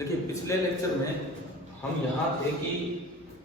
देखिए पिछले लेक्चर में हम यहाँ थे कि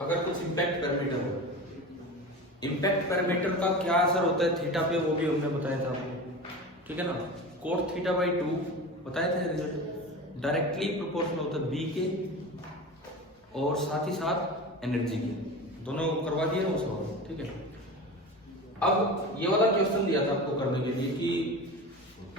अगर कुछ इम्पैक्ट पैरामीटर हो, इम्पैक्ट पैरामीटर का क्या असर होता है थीटा पे, वो भी हमने बताया था आपको, ठीक है ना। कोट थीटा बाई 2 बताया था रिजल्ट डायरेक्टली प्रोपोर्शनल होता है बी के और साथ ही साथ एनर्जी के, दोनों करवा दिए ना सवाल, ठीक है। अब ये वाला क्वेश्चन दिया था आपको करने के लिए कि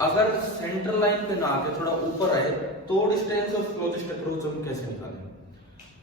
अगर सेंट्रल लाइन पे ना आके थोड़ा ऊपर आए तो डिस्टेंस ऑफ क्लोजेस्ट अप्रोच हम कैसे निकालें।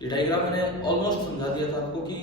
ये डायग्राम मैंने ऑलमोस्ट समझा दिया था आपको कि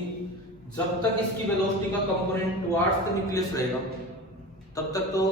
जब तक इसकी वेलोसिटी का कंपोनेंट टुवर्ड्स द न्यूक्लियस रहेगा तब तक तो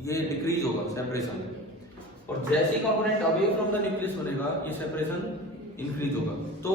ये डिक्रीज होगा सेपरेशन, और जैसे ही component away from the nucleus बनेगा ये सेपरेशन इंक्रीज होगा। तो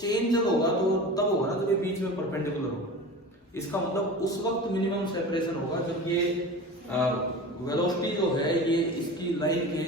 चेंज जब होगा तो तब होगा ना जब ये बीच में परपेंडिकुलर होगा। इसका मतलब उस वक्त मिनिमम सेपरेशन होगा जब ये वेलोसिटी जो है ये इसकी लाइन के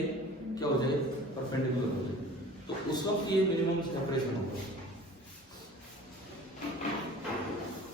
क्या हो जाए, परपेंडिकुलर हो जाए, तो उस वक्त ये मिनिमम सेपरेशन होगा।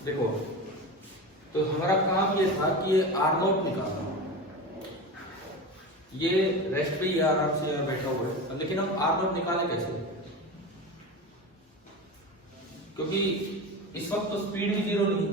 देखो तो हमारा काम ये था कि ये R0 निकालना, ये रेस्ट पे ही आराम से यहाँ बैठा हुआ है, लेकिन हम R0 निकाले कैसे, क्योंकि इस वक्त तो स्पीड भी जीरो नहीं,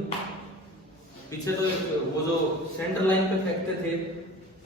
पीछे तो वो जो सेंटर लाइन पे फेंकते थे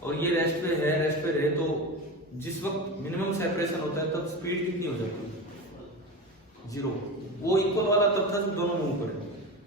और ये रेस्ट पे है, रेस्ट पे रहे, तो जिस वक्त मिनिमम सेपरेशन होता है तब स्पीड कितनी हो जाती है, जीरो। वो इक्वल वाला तब था जब दोनों मूव करें,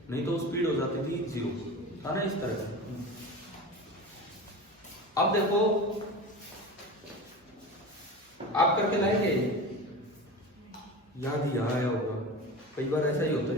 नहीं तो स्पीड हो जाती थी जीरो, था ना इस तरह से। अब देखो आप करके लाएंगे, याद ही आया होगा, कई बार ऐसा ही होता है,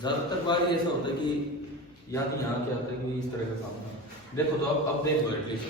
ज्यादातर बार ऐसा होता है कि याद ही यहाँ क्या आता है कि इस तरह का काम है। देखो तो अब देख लो एटलीस्ट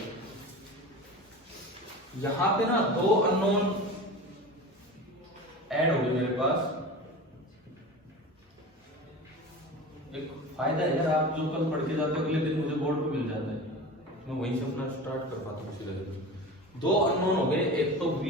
यहाँ पे ना दो अननोन ऐड हो गए मेरे पास। एक फायदा है यार, आप जो कल पढ़ के जाते हो अगले दिन मुझे बोर्ड पे मिल जाता है, मैं वहीं से अपना स्टार्ट कर पाता हूँ सीधे। दो अननोन हो गए, एक तो V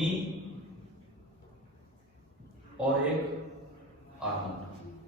और एक R0,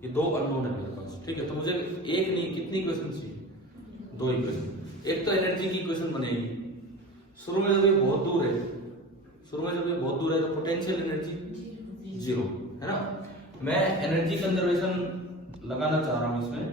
ये दो अननोन है मेरे पास, ठीक है। तो मुझे एक नहीं कितनी इक्वेशन चाहिए, दो इक्वेशन। एक तो एनर्जी की इक्वेशन बनेगी, शुरू में जब ये बहुत दूर है, शुरू में जब ये बहुत दूर है तो पोटेंशियल एनर्जी जीरो है ना। मैं एनर्जी कंजर्वेशन लगाना चाह रहा हूं इसमें,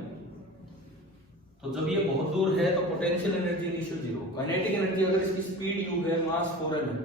तो जब ये बहुत दूर है तो potential energy initial zero. Kinetic energy अगर इसकी स्पीड u है, मास 4m है,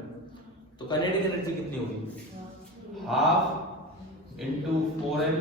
तो काइनेटिक एनर्जी कितनी होगी, half into 4m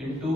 into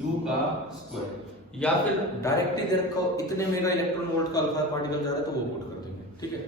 u का स्क्वायर, या फिर डायरेक्टली दे रखा हो इतने मेगा इलेक्ट्रॉन वोल्ट का अल्फा पार्टिकल जा रहा है तो वो पुट कर देंगे, ठीक है।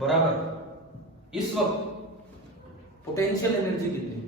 बराबर इस वक्त पोटेंशियल एनर्जी कितनी,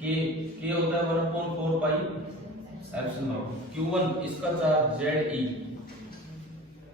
के होता है 1/4 पाई एप्सिलॉन नॉट, q1 इसका चार्ज Ze,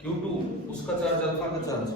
q2 उसका चार्ज अल्फा का चार्ज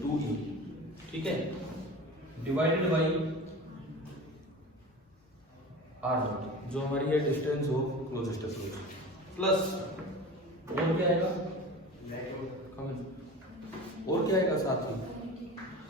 2e, ठीक है, डिवाइडेड बाई R0 जो हमारी है distance of closest approach, plus और क्या आएगा, और क्या आएगा साथ में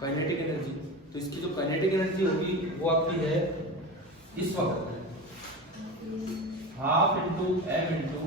काइनेटिक एनर्जी। तो इसकी जो काइनेटिक एनर्जी होगी वो आपकी है इस वक्त हाफ इंटू m इंटू,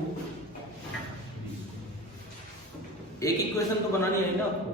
एक इक्वेशन तो बनानी है ना आपको,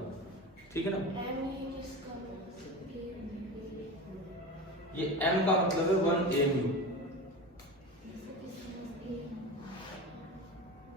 ठीक है ना। ये m का मतलब है 1 mu,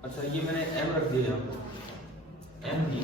अच्छा ये मैंने m रख दिया यहाँ पे, m की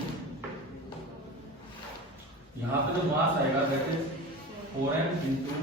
यहाँ पे जो मास आएगा that is 4m into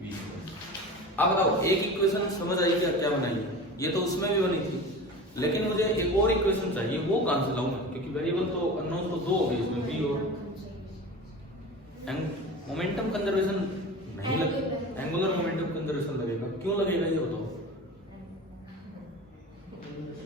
v। अब बताओ एक इक्वेशन समझ आई क्या, क्या बनाई है, ये तो उसमें भी बनी थी, लेकिन मुझे एक और इक्वेशन चाहिए, वो कहां से लाऊं मैं, क्योंकि वेरिएबल तो अननोन तो दो हो गए इसमें, v और मोमेंटम कंजर्वेशन नहीं लगेगा, एंगुलर मोमेंटम कंजर्वेशन लगेगा, क्यों लगेगा ये बताओ,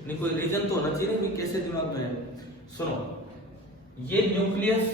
नहीं कोई रीजन तो होना चाहिए ना, कैसे दिमाग में है। सुनो, ये न्यूक्लियस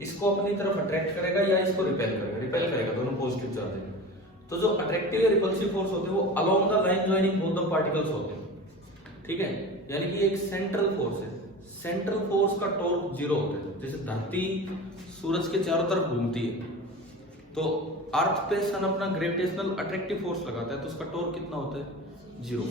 इसको अपनी तरफ अट्रैक्ट करेगा या इसको रिपेल करेगा, रिपेल करेगा, दोनों पॉजिटिव चार्ज है। तो जो अट्रैक्टिव या रिपल्सिव फोर्स होते हैं वो along the line joining both the particles होते हैं, ठीक है, यानी कि एक सेंट्रल फोर्स है, सेंट्रल फोर्स का टॉर्क जीरो होता है। जैसे धरती सूरज के चारों तरफ घूमती है तो अर्थ पे सन अपना ग्रेविटेशनल अट्रैक्टिव फोर्स लगाता है, तो उसका टॉर्क कितना होता है, जीरो।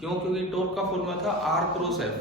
क्यों, क्योंकि टॉर्क का फॉर्मूला था R क्रॉस F,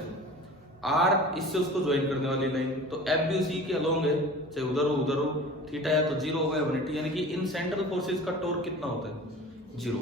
आर इससे उसको ज्वाइन करने वाली लाइन, तो एफ भी उसी के अलोंग है, चाहे उधर हो, थीटा है तो जीरो होगा 180, यानी कि इन सेंट्रल फोर्सेस का टॉर्क कितना होता है, जीरो।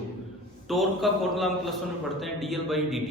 टॉर्क का फॉर्मूला हम +1 में पढ़ते हैं dl/dt,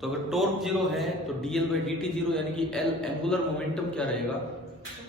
तो अगर टॉर्क जीरो है तो dl/dt जीरो, यानी कि L एंगुलर मोमेंटम क्या रहेगा,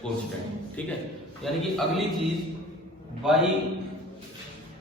कांस्टेंट। ठीक है, यानी कि अगली चीज by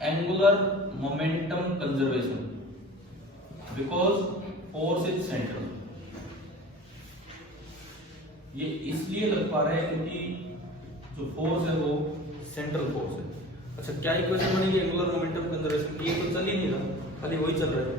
angular momentum conservation, because force is central. ये इसलिए लग पा रहा है क्योंकि जो फोर्स है वो सेंट्रल फोर्स है। अच्छा, क्या इक्वेशन बनेगी एंगुलर मोमेंटम कंजर्वेशन की? ये तो चल ही नहीं रहा, खाली वही चल रहा है,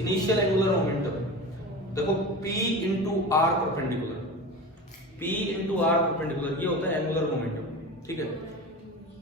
इनिशियल एंगुलर मोमेंटम। देखो P into r perpendicular, P into r perpendicular, ये होता है एंगुलर मोमेंटम। ठीक है,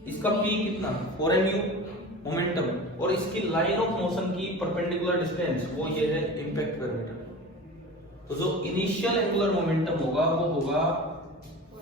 इसका P कितना, 4mu मोमेंटम, और इसकी लाइन ऑफ मोशन की परपेंडिकुलर डिस्टेंस वो ये है इंपैक्ट पैरामीटर। तो जो इनिशियल एंगुलर मोमेंटम होगा वो होगा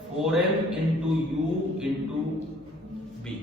4m into u into b.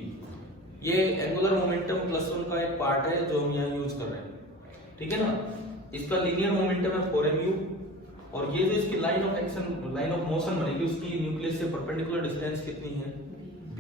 ये एंगुलर मोमेंटम +1 का एक पार्ट है जो हम यहाँ यूज कर रहे हैं। ठीक है ना, इसका लीनियर मोमेंटम है 4mu, और ये जो इसकी line of action, line of motion बनेगी, उसकी न्यूक्लियस से परपेंडिकुलर डिस्टेंस कितनी है, b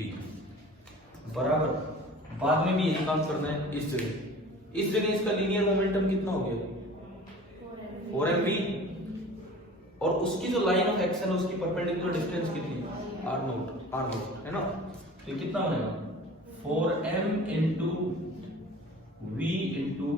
बराबर। बाद में भी यही काम करना है। इस जगह इसका लीनियर मोमेंटम कितना हो गया, 4mv, और उसकी जो लाइन ऑफ एक्शन है उसकी परपेंडिकुलर डिस्टेंस कितनी है, r0 है ना। तो कितना बनेगा 4m into v into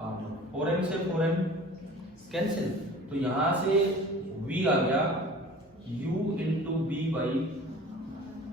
r0, 4m से 4m कैंसिल, तो यहां से v आ गया u into b by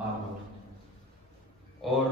r0, और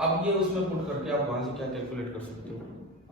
अब ये उसमें पुट करके आप वहां से क्या कैलकुलेट कर सकते हो,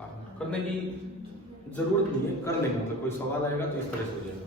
r0 करने की जरूरत नहीं है, कर लेंगे, मतलब कोई सवाल आएगा तो इस तरह से हो जाएगा।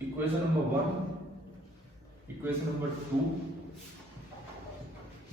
Equation number 1, equation number 2,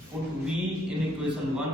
put v in equation 1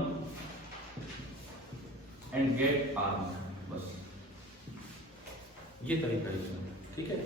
and get r, बस ये तरीका है इसमें। ठीक है,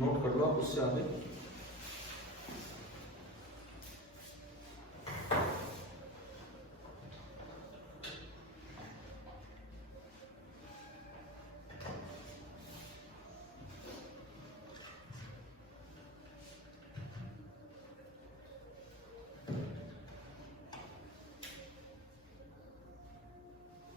नोट कर लो आप, उससे आगे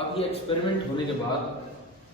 अब ये एक्सपेरिमेंट होने के बाद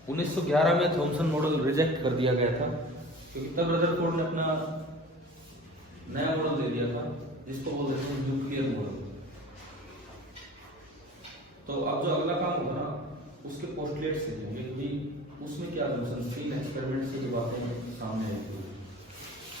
1911 में थॉमसन मॉडल रिजेक्ट कर दिया गया था, क्योंकि तब रदरफोर्ड ने अपना नया मॉडल दे दिया था जिसको बोलते हैं न्यूक्लियर मॉडल। तो अब जो अगला काम होगा ना उसके पोस्टलेट्स देंगे कि उसमें क्या तीन एक्सपेरिमेंट से जो बातें सामने आएंगी।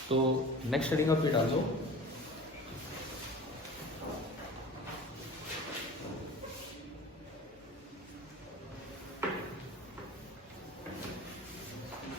तो नेक्स्ट हेडिंग आप पे डाल दो।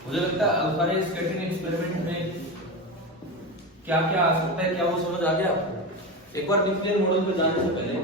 मुझे लगता है अल्फा रे स्कैटरिंग एक्सपेरिमेंट में क्या क्या आ सकता है, क्या वो समझ आ गया आपको? एक बार न्यूक्लियर मॉडल पे जाने से पहले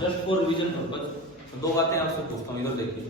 जस्ट फॉर रिवीजन पर्पस दो बातें आपसे पूछता हूँ, इधर देखिए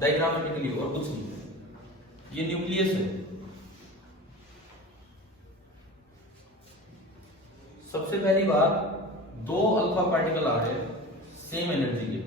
डायग्रामेटिकली और कुछ नहीं। ये न्यूक्लियस है, सबसे पहली बात दो अल्फा पार्टिकल आ रहे हैं सेम एनर्जी के,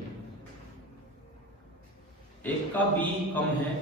एक का बी कम है,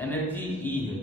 एनर्जी ई है,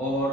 और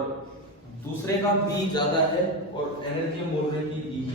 दूसरे का बी ज्यादा है और एनर्जी हम बोल रहे हैं कि ई है।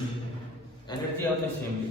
एनर्जी आपने सेम ली,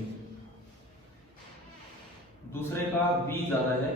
दूसरे का बी ज्यादा है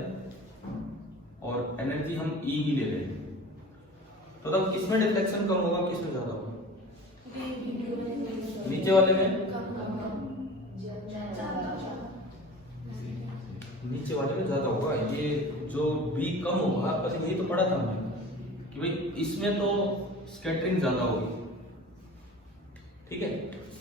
और एनर्जी हम ई ही ले रहे हैं, तो तब किसमें डिफ्लेक्शन कम होगा, किसमें ज्यादा होगा? नीचे वाले में, नीचे वाले में ज्यादा होगा। ये जो बी कम होगा, पता यही तो पढ़ा था हमने कि भाई इसमें तो स्कैटरिंग ज्यादा होगी, ठीक है,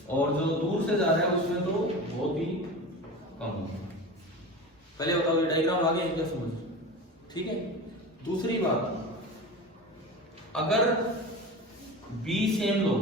और जो दूर से जा रहा है उसमें तो बहुत ही कम होगा। पहले बताओ ये डायग्राम आ गया क्या समझ? ठीक है। दूसरी बात, अगर बी सेम लो,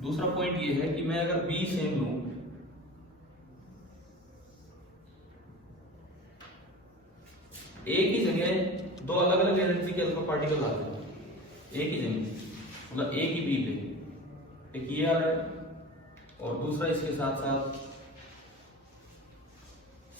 दूसरा पॉइंट ये है कि मैं अगर बी सेम लूं, एक ही जगह दो अलग अलग एनर्जी के अल्फा पार्टिकल आ रहे हैं, एक ही जगह, मतलब एक ही बी पे, एक ये आ रहा है और दूसरा इसके साथ साथ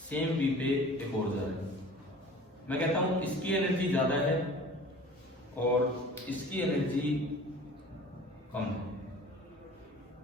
सेम बी पे एक और जा रहा है। मैं कहता हूं इसकी एनर्जी ज्यादा है और इसकी एनर्जी कम है।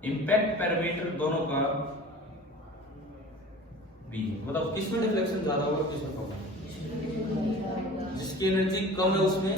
इंपैक्ट पैरामीटर दोनों का बी है, मतलब किसमें डिफ्लेक्शन ज्यादा होगा, किसमें कम होगा? जिसकी एनर्जी कम है उसमें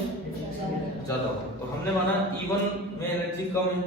ज्यादा होगा। तो हमने माना E1 में एनर्जी कम है,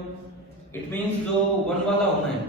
इट मींस जो 1 वाला होना है,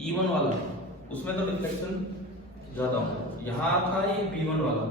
E1 वाला, उसमें तो डिफ्लेक्शन ज्यादा होगा। यहां था ये B1 वाला,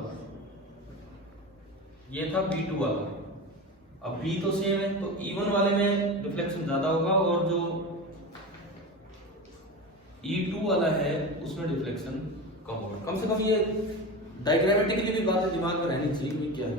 ये था B2 वाला, अब B तो सेम है, तो E1 वाले में डिफ्लेक्शन ज्यादा होगा और जो E2 वाला है उसमें डिफ्लेक्शन कम होगा। कम से कम ये डायग्रामेटिकली भी बात दिमाग में रहनी चाहिए कि क्या है।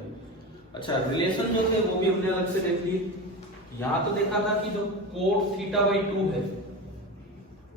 अच्छा, रिलेशन जो थे वो भी हमने अलग से देख लिए। यहां तो देखा था कि जो कोट θ/2 है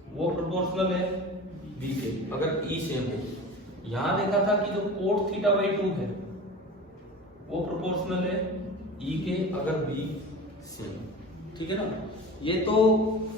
वो प्रोपोर्शनल है बी के, अगर ई सेम हो। यहां देखा था कि जो कोट θ/2 है वो प्रोपोर्शनल है ई के, अगर बी सेम। ठीक है ना? ये तो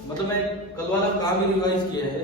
मतलब मैं कल वाला काम ही रिवाइज किया है,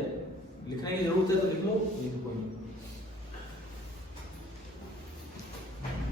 लिखने की जरूरत है तो लिख लो, नहीं तो कोई नहीं।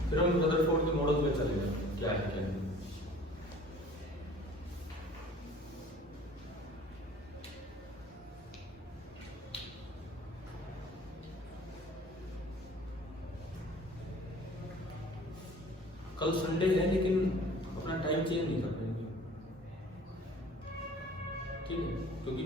फिर हम रदरफोर्ड के मॉडल पे चले जाएंगे, क्या है क्या नहीं। कल संडे है लेकिन अपना टाइम चेंज नहीं कर पाएंगे, ठीक है, क्योंकि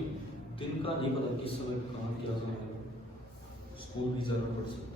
दिन का नहीं पता किस समय कहाँ क्या समय है, स्कूल भी जाना पड़ सकता है।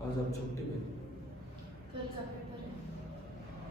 आज आप छुट्टी में, कल का पेपर है,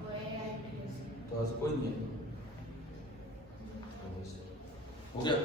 वो है तो आज कोई नहीं है, हो गया।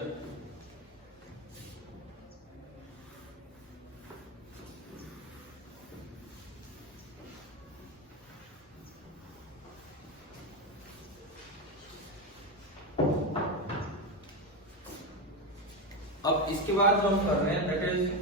अब इसके बाद जो हम कर रहे हैं that is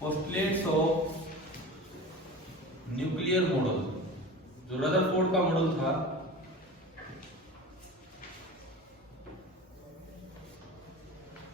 postulates of nuclear model. जो रदरफोर्ड का मॉडल था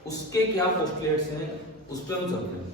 उसके क्या पोस्टुलेट्स हैं उस पर हम चलते हैं।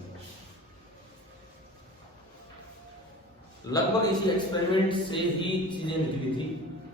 लगभग इसी एक्सपेरिमेंट से ही चीजें निकली थी,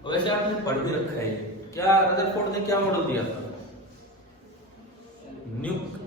और वैसे आपने पढ़ भी रखा है। क्या रदरफोर्ड ने क्या मॉडल दिया था?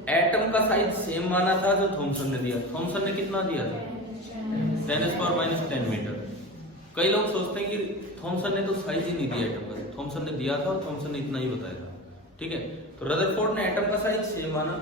एटम का साइज सेम माना था जो थॉमसन ने दिया। थॉमसन ने कितना दिया था? 10⁻⁻10 मीटर। कई लोग सोचते हैं कि थॉमसन ने तो साइज ही नहीं दिया एटम का, थॉमसन ने दिया था और थॉमसन ने इतना ही बताया था, ठीक है। तो रदरफोर्ड ने एटम का साइज सेम माना,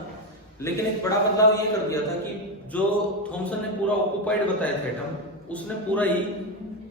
लेकिन एक बड़ा बदलाव ये कर दिया था कि जो थॉमसन ने पूरा ऑक्युपाइड बताया था एटम, उसने पूरा ही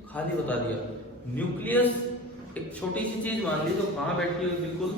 खाली बता दिया। न्यूक्लियस एक छोटी सी चीज मान ली जो कहां बैठी हुई, बिल्कुल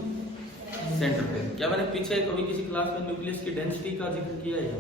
सेंटर पे। क्या मैंने पीछे कभी किसी क्लास में न्यूक्लियस की डेंसिटी का जिक्र किया है?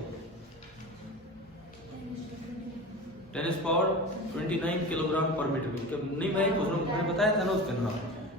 10⁻29 किलोग्राम पर मीटर क्यूब। नहीं, मैं पूछ रहा हूँ, मैंने बताया था ना उस दिन। हाँ,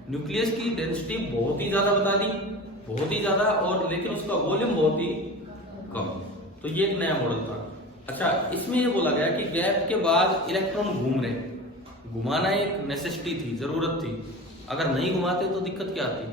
न्यूक्लियस की डेंसिटी बहुत ही ज्यादा बता दी, बहुत ही ज्यादा, और लेकिन उसका वॉल्यूम बहुत ही कम। तो ये एक नया मॉडल था। अच्छा, इसमें ये बोला गया कि गैप के बाद इलेक्ट्रॉन घूम रहे, घुमाना एक नेसेसिटी थी, जरूरत थी। अगर नहीं घुमाते तो दिक्कत क्या आती?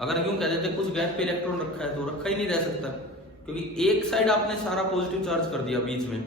अगर यूं कह देते कुछ गैप पे इलेक्ट्रॉन रखा है तो रखा ही नहीं रह सकता, क्योंकि एक साइड आपने सारा पॉजिटिव चार्ज कर दिया, बीच में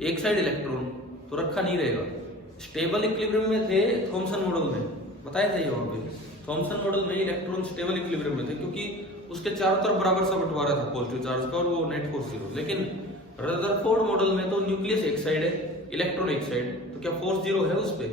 एक साइड इलेक्ट्रॉन, तो रखा नहीं रहेगा। स्टेबल इक्विलिब्रियम में थे थॉमसन मॉडल में, बताया था ये वहां पे। थॉमसन मॉडल में इलेक्ट्रॉन स्टेबल इक्विलिब्रियम में थे, क्योंकि उसके चारों तरफ बराबर सा बंटवारा था पॉजिटिव चार्ज का, और वो नेट फोर्स 0। लेकिन रदरफोर्ड मॉडल में तो न्यूक्लियस एक साइड है, इलेक्ट्रॉन एक साइड, तो क्या फोर्स 0 है उस पे?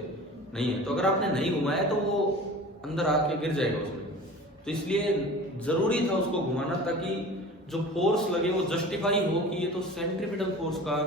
नहीं है। तो अगर आपने नहीं घुमाया तो वो अंदर आके गिर जाएगा उसमें। तो इसलिए जरूरी था उसको घुमाना, ताकि जो फोर्स लगे वो जस्टिफाई हो कि ये तो सेंट्रीपिटल फोर्स का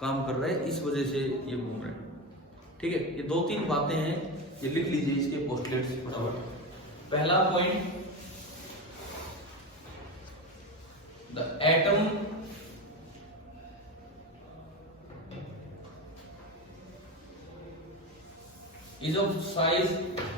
काम कर रहा है, इस वजह से ये घूम रहा है। ठीक है, ये 2-3 बातें हैं, ये लिख लीजिए इसके पोस्टलेट्स फटाफट। पहला point, the atom is of size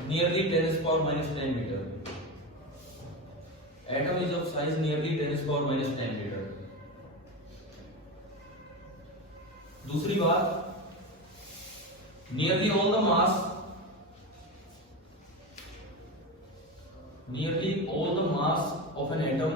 nearly 10⁻⁻10 meter. Atom is of size nearly 10⁻⁻10 meter. दूसरी बात, nearly all the mass of an atom,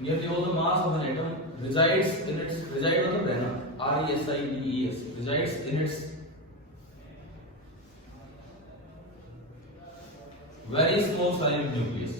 nearly all the mass of an atom resides in its, reside मतलब रहना, RESIDES, resides in its very small silent nucleus.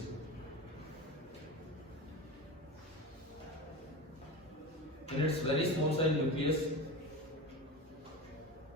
In its very small silent nucleus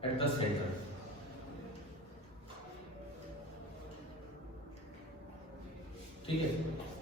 at the center. ठीक है,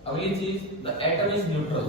अगली चीज, the atom is neutral.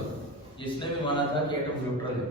इसने भी माना था कि एटम न्यूट्रल है।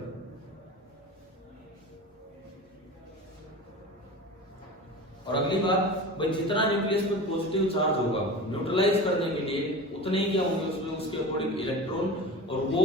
और अगली बात, भाई जितना न्यूक्लियस में पॉजिटिव चार्ज होगा न्यूट्रलाइज करने के लिए, उतने ही क्या होंगे उसमें, उसके अकॉर्डिंग इलेक्ट्रॉन, और वो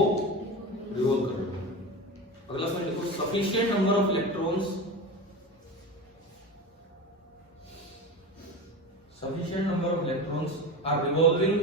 रिवॉल्व कर रहे हैं। अगला पॉइंट देखो, sufficient number of electrons, sufficient number of electrons are revolving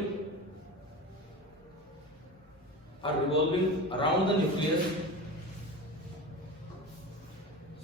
around the nucleus.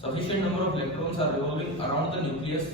Sufficient number of electrons are revolving around the nucleus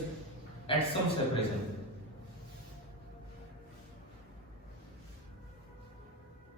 at some separation.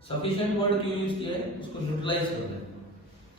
Sufficient word क्यों use किया है? उसको न्यूट्रलाइज करना है।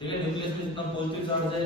ठीक है, न्यूक्लियस में जितना पॉजिटिव चार्ज है,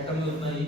एटम में उतना ही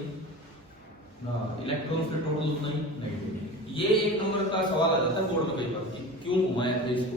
ना, इलेक्ट्रॉन्स पे टोटल उतना ही नेगेटिव। ये एक नंबर का सवाल आ जाता है बोर्ड में कई बार कि क्यों घुमाया था इसको,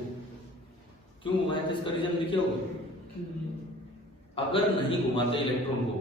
क्यों घुमाया था, इसका रीजन लिखे होगा। अगर नहीं घुमाते इलेक्ट्रॉन को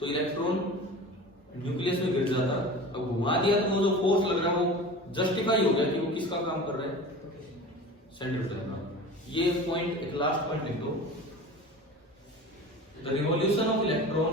तो इलेक्ट्रॉन न्यूक्लियस में गिर जाता। अब घुमा दिया तो वो जो फोर्स लग रहा है वो जस्टिफाई हो गया कि वो किसका काम कर रहा है, सेंट्रीफ्यूगल का। ये पॉइंट, एक लास्ट पॉइंट लिख दो, the revolution of electron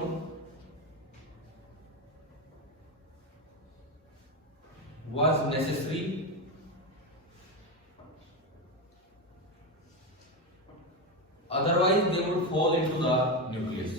was necessary otherwise they would fall into the nucleus.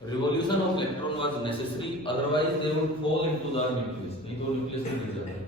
Revolution of electron was necessary otherwise they would fall into the nucleus. नहीं तो न्यूक्लियस में गिर जाते हैं।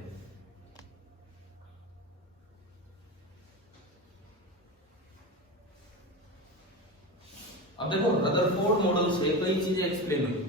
अब देखो, रदरफोर्ड मॉडल से कई चीजें एक्सप्लेन हुई।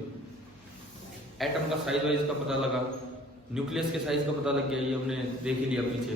एटम का साइज वाइज का पता लगा, न्यूक्लियस के साइज का पता लग गया, ये हमने देख ही लिया पीछे।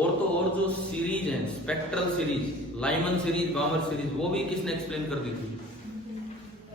और तो और जो सीरीज है, spectral series, Lyman series, बामर series, वो भी किसने एक्सप्लेन कर दी थी?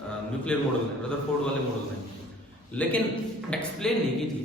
न्यूक्लियर मॉडल ने, रदरफोर्ड वाले मॉडल ने। लेकिन एक्सप्लेन नहीं की थी।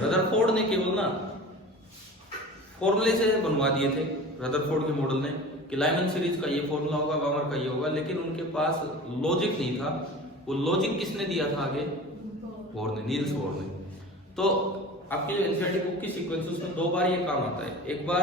रदरफोर्ड ने केवल ना फॉर्मूले से बनवा दिए थे, रदरफोर्ड के मॉडल ने, कि लाइमन सीरीज का ये फॉर्मूला होगा, बामर का ये होगा, लेकिन उनके पास लॉजिक नहीं था। वो लॉजिक किसने दिया था आगे? बोर ने, नील्स बोर ने। तो आपकी जो एनसीईआरटी बुक की सीक्वेंस है उसमें 2 बार ये काम आता है। एक बार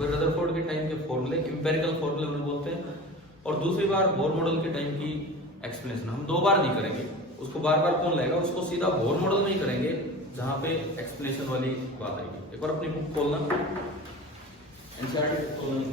रदरफोर्ड के टाइम के फॉर्मूले, इंपेरिकल फॉर्मूले उन्हें बोलते हैं, और दूसरी बार बोर मॉडल के टाइम की एक्सप्लेनेशन। हम 2 बार नहीं करेंगे, उसको बार बार कौन लाएगा, उसको सीधा बोर मॉडल में ही करेंगे, जहां पे एक्सप्लेनेशन वाली बात आएगी। एक बार अपनी बुक खोलना, एनसीईआरटी खोलना,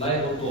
लाए हो तो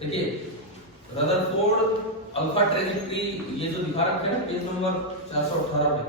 देखिए रदरफोर्ड अल्फा ट्रेजेक्टरी ये जो दिखा रखा है ना पेज नंबर 418 पे,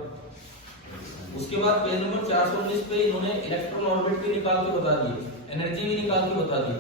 उसके बाद पेज नंबर 419 पे इन्होंने इलेक्ट्रॉन ऑर्बिट भी निकाल के बता दिए, एनर्जी भी निकाल के बता दी,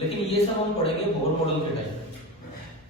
लेकिन ये सब हम पढ़ेंगे बोर मॉडल के टाइम।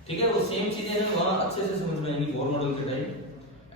ठीक है, वो सेम चीजें हैं वहां अच्छे से समझ में आएंगी बोर मॉडल के टाइम।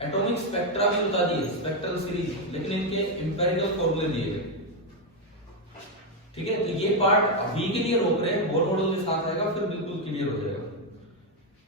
एटॉमिक स्पेक्ट्रा भी बता दिए, स्पेक्ट्रल सीरीज, लेकिन इनके एम्पिरिकल फॉर्मूले दिए गए। ठीक है, तो ये पार्ट अभी के लिए रोक रहे हैं, बोर मॉडल के साथ आएगा फिर बिल्कुल क्लियर हो जाएगा।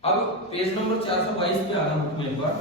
अब पेज नंबर 422 पे आना बुक में एक बार,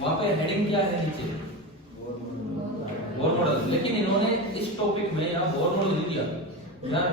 वहां पे हेडिंग क्या है नीचे, बोर मॉडल, लेकिन इन्होंने इस टॉपिक में यहाँ बोर मॉडल नहीं दिया, यहाँ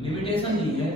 लिमिटेशन दी है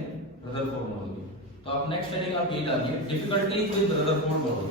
रदरफोर्ड मॉडल की। तो आप नेक्स्ट हेडिंग आप ये डालिए, difficulties with Rutherford model.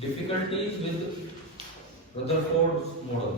Difficulties with Rutherford model.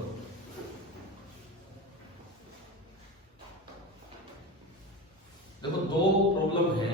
देखो दो प्रॉब्लम है,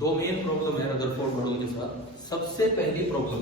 दो मेन प्रॉब्लम है रदरफोर्ड मॉडल के साथ। सबसे पहली प्रॉब्लम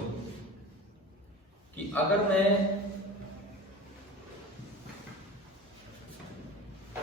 कि अगर मैं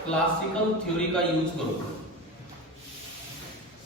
क्लासिकल थ्योरी का यूज करूं,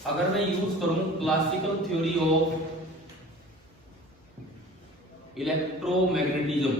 अगर मैं यूज करूं क्लासिकल थ्योरी ऑफ इलेक्ट्रोमैग्नेटिज्म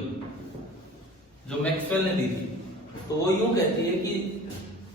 जो मैक्सवेल ने दी थी, तो वो यूं कहती है कि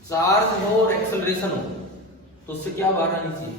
चार्ज हो और एक्सेलरेशन हो तो उससे क्या बाहर आनी चाहिए,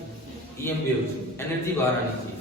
ईएम वेव्स, एनर्जी बाहर आनी चाहिए।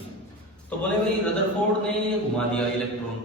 तो बोले भाई रदरफोर्ड ने घुमा दिया इलेक्ट्रॉन,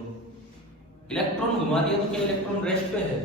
इलेक्ट्रॉन घुमा दिया तो क्या इलेक्ट्रॉन रेस्ट पे है,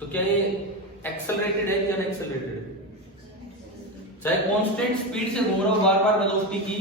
तो क्या ये एक्सेलरेटेड है या अनएक्सेलरेटेड है? चाहे कांस्टेंट स्पीड से घूम रहा हो, बार बार वेलोसिटी की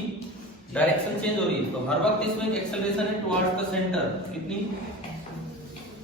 डायरेक्शन चेंज हो रही है, तो हर वक्त इसमें एक एक्सेलरेशन है टुवर्ड्स द सेंटर, कितनी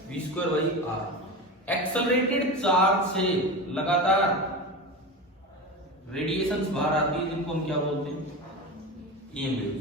v²/r। एक्सेलरेटेड चार्ज से लगातार रेडिएशंस बाहर आती है जिनको हम क्या बोलते हैं, ईएम वेव्स।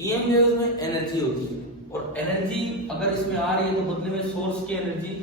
ईएम वेव्स में एनर्जी होती है, और एनर्जी अगर इसमें आ रही है तो बदले में सोर्स की एनर्जी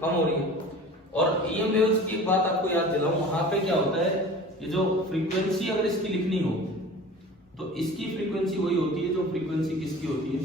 कम हो रही है। और ईएम वेव्स की बात आपको याद दिलाऊं, वहां पे क्या होता है, ये जो फ्रीक्वेंसी अगर इसकी लिखनी हो तो इसकी फ्रीक्वेंसी वही होती है जो फ्रीक्वेंसी किसकी होती है,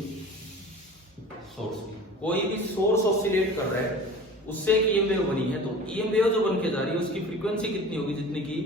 सोर्स की। कोई भी सोर्स ऑसिलेट कर रहा है उससे एक ईएम वेव बनी है, तो ईएम वेव जो बन के जा रही है उसकी फ्रीक्वेंसी कितनी होगी, जितनी की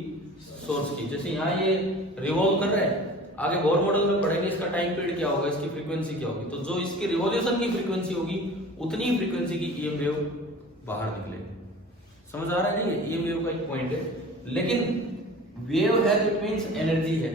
सोर्स की। जैसे यहाँ ये रिवॉल्व कर रहा है, आगे बोर मॉडल में पढ़ेंगे इसका टाइम पीरियड क्या होगा, इसकी फ्रीक्वेंसी क्या होगी, तो जो इसकी रिवॉल्यूशन की फ्रीक्वेंसी होगी उतनी ही फ्रीक्वेंसी की ईएम वेव बाहर निकलेगी। समझ आ रहा है? नहीं, ईएम वेव का एक पॉइंट है, लेकिन वेव है तो इट मींस एनर्जी है।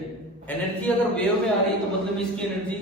एनर्जी अगर वेव में आ रही है तो मतलब इसकी एनर्जी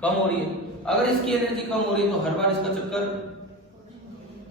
कम हो रही है। अगर इसकी एनर्जी कम हो रही है तो हर बार इसका चक्कर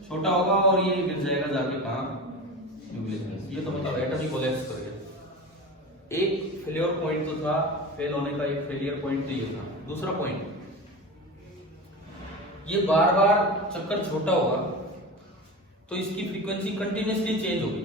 छोटा होगा और ये गिर जाएगा जाके कहां, न्यूक्लियस में। ये तो मतलब एटम ही कोलैप्स कर गया। एक फेलियर पॉइंट तो था, फेल होने का एक फेलियर पॉइंट तो ये था। दूसरा पॉइंट, ये बार बार चक्कर छोटा होगा तो इसकी फ्रीक्वेंसी कंटिन्यूअसली चेंज होगी,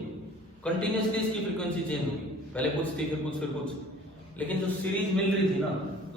कंटिन्यूअसली इसकी फ्रीक्वेंसी चेंज होगी, पहले कुछ थी फिर कुछ। लेकिन जो सीरीज मिल रही थी ना,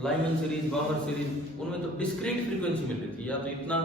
लाइमन सीरीज, बामर सीरीज, उनमें तो डिस्क्रीट फ्रीक्वेंसी मिल रही थी, या तो इतना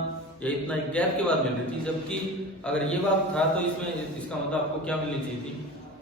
या इतना एक गैप के बाद मिल रही थी। जबकि अगर ये बात था तो इसमें इसका मतलब आपको क्या मिलनी चाहिए थी,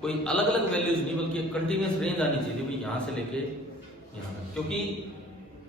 कोई अलग अलग वैल्यूज नहीं बल्कि एक कंटिन्यूअस रेंज आनी चाहिए थी भाई, यहाँ से लेके यहाँ तक। क्योंकि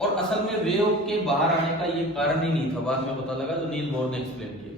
और असल में वेव के बाहर आने का ये कारण ही नहीं था, बाद में पता लगा, जो नील बोर ने एक्सप्लेन किया।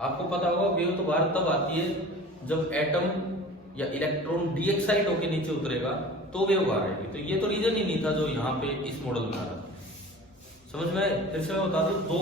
आपको पता होगा वेव तो बाहर तब आती है जब एटम या इलेक्ट्रॉन डी एक्साइट होकर नीचे उतरेगा तो वेव बाहर आएगी। तो ये तो रीजन ही नहीं था जो यहाँ पे इस मॉडल में आ रहा था। समझ में? फिर से मैं बता दूं, दो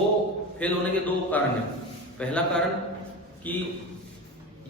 फेल होने के दो कारण है। पहला कारण कि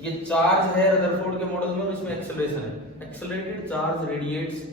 ये चार्ज है रदरफोर्ड के मॉडल में और इसमें एक्सेलरेशन है, accelerated charge radiates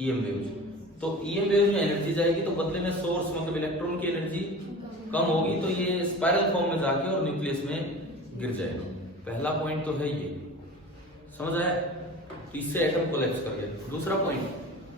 EM waves. तो ईएम वेव्स में एनर्जी जाएगी तो बदले में सोर्स मतलब इलेक्ट्रॉन की एनर्जी कम होगी, तो ये स्पाइरल फॉर्म में जाके और न्यूक्लियस में गिर जाएगा। पहला पॉइंट तो है ये, समझ आया? तो इससे एटम कोलैप्स कर गया। दूसरा पॉइंट,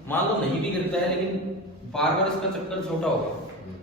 मान लो नहीं भी गिरता है लेकिन बार बार इसका चक्कर छोटा होगा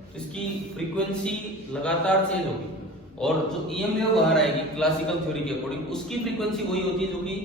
तो इसकी फ्रीक्वेंसी लगातार चेंज होगी, और जो ईएम वेव बाहर आएगी क्लासिकल थ्योरी के अकॉर्डिंग उसकी फ्रीक्वेंसी वही होती है जो कि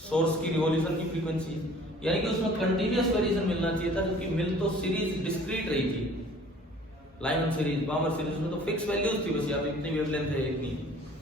सोर्स की रिवॉल्यूशन की फ्रीक्वेंसी है। यानी कि उसमें कंटिन्यूअस वेरिएशन मिलना चाहिए था, जो कि मिल तो सीरीज डिस्क्रीट रही थी, लाइमन सीरीज, बामर सीरीज में तो फिक्स वैल्यूज थी, बस यहाँ पे इतनी वेवलेंथ है इतनी।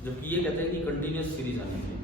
जबकि ये कहते हैं कि कंटिन्यूस सीरीज आनी चाहिए।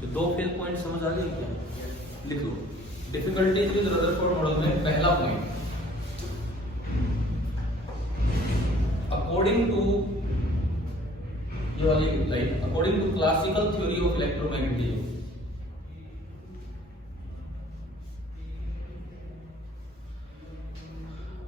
तो दो फेल पॉइंट समझ आ गए क्या? लिख लो। डिफिकल्टीज विद रदरफोर्ड मॉडल में पहला पॉइंट, अकॉर्डिंग टू, ये वाली line, according to classical theory of electromagnetism,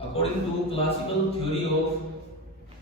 according to classical theory of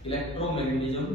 electromagnetism,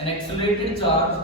an accelerated charge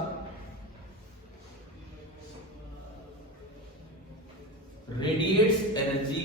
radiates energy,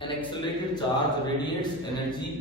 an accelerated charge radiates energy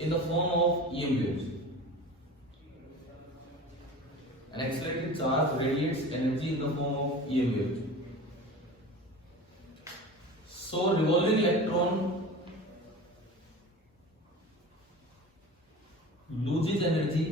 in the form of EM waves. An accelerated charge radiates energy in the form of EM waves. So revolving electron loses energy,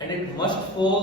and it must fall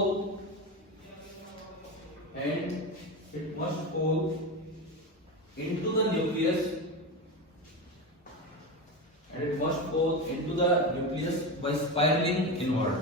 into the nucleus, by spiraling inward.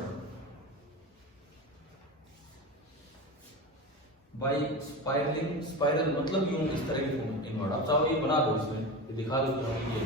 By spiralling, spiral मतलब यूं इस तरह की form inward. आप चाहो ये बना दो, इसमें ये दिखा दो क्या ये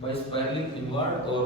बाई स्पाइरलिंग इनवर्ड, और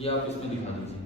ये आप इसमें दिखा दीजिए।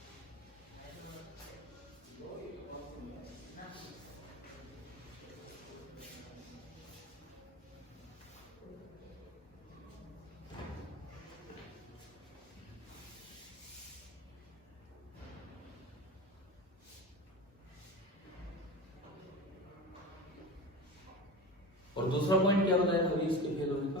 और दूसरा पॉइंट क्या बताया था इसके फेल होने का?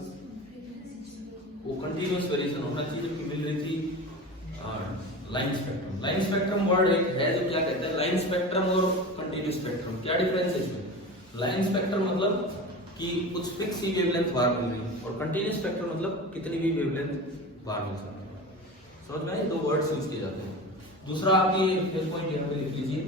वो कंटीन्यूअस वेरिएशन होना चाहिए, जबकि मिल रही थी line spectrum. Line spectrum word एक है जो क्या कहते हैं, लाइन स्पेक्ट्रम और कंटीन्यूअस स्पेक्ट्रम क्या डिफरेंस है इसमें? लाइन स्पेक्ट्रम मतलब कि कुछ फिक्स ही वेवलेंथ बाहर मिल रही है, और कंटीन्यूअस स्पेक्ट्रम मतलब कितनी भी वेवलेंथ बाहर मिल सकती है। समझ में आए? दो वर्ड्स यूज किए जाते हैं। दूसरा आप ये फेल पॉइंट यहाँ पे लिख लीजिए,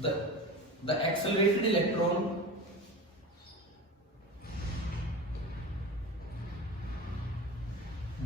the accelerated electron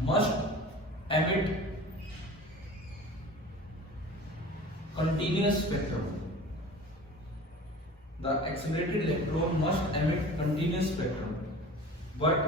must emit continuous spectrum. The accelerated electron must emit continuous spectrum, but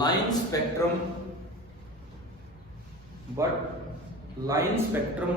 line spectrum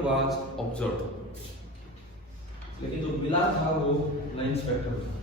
was observed. लेकिन जो मिला था वो लाइन स्पेक्ट्रम था।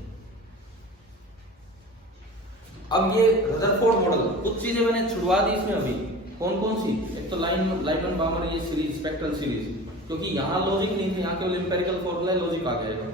अब ये रदरफोर्ड मॉडल, कुछ चीजें मैंने छुड़वा दी इसमें अभी। कौन कौन सी? एक तो लाइमन बामर ये सीरीज, स्पेक्ट्रल सीरीज, क्योंकि यहाँ लॉजिक नहीं है, यहाँ केवल एम्पिरिकल फॉर्मूला है, लॉजिक आ जाएगा।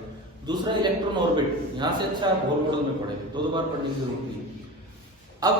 दूसरा इलेक्ट्रॉन ऑर्बिट, यहाँ से अच्छा बोर मॉडल में पढ़े, दो बार पढ़ने की जरूरत नहीं। अब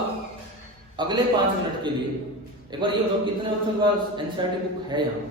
अगले 5 मिनट के लिए एक बार ये बताओ कितने बच्चों के पास एनसीईआरटी बुक है यहाँ?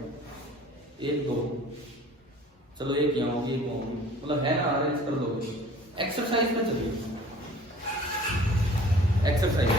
1 2, चलो एक यहाँ होगी, एक मतलब है ना, अरेंज कर दोगे। एक्सरसाइज में चलिए, एक्सरसाइज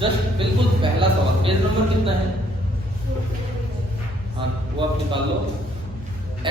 जस्ट बिल्कुल पहला सवाल, पेज नंबर कितना है? हाँ वो आप निकाल लो।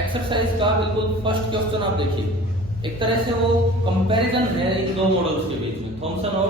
एक्सरसाइज का बिल्कुल फर्स्ट क्वेश्चन आप देखिए। एक तरह से वो कंपैरिजन है इन दो मॉडल्स के बीच में, थॉमसन और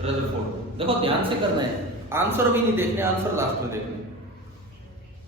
रदरफोर्ड। देखो ध्यान से करना है, आंसर भी नहीं देखने, आंसर लास्ट में देखने।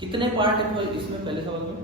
कितने पार्ट है इसमें पहले सवाल में?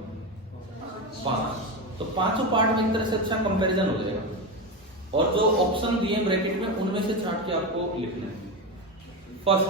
5। तो पांचों पार्ट में एक तरह से अच्छा कंपैरिजन हो जाएगा, और जो ऑप्शन दिए ब्रैकेट में उनमें से छांट के आपको लिखना है। फर्स्ट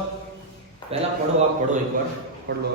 पहला पढ़ो, आप पढ़ो, एक बार पढ़ लो।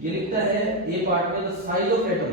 ये लिखता है ए पार्ट में, the size of atom,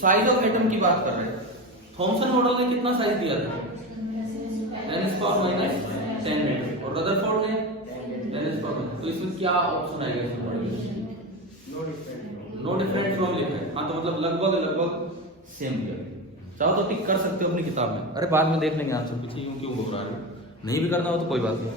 size of atom की बात कर रहे हैं। थॉमसन मॉडल ने कितना साइज दिया था? 10⁻⁻10 मीटर, और रदरफोर्ड ने 10⁻⁻। तो इसमें क्या ऑप्शन आएगा? नो डिफरेंट फ्रॉम लिखा है, हाँ तो मतलब लगभग लगभग सेम लिखा है। चाहो तो टिक कर सकते हो अपनी किताब में, अरे बाद में देख लेंगे आंसर, पीछे क्यों घबरा रहे हो, नहीं भी करना हो तो कोई बात नहीं।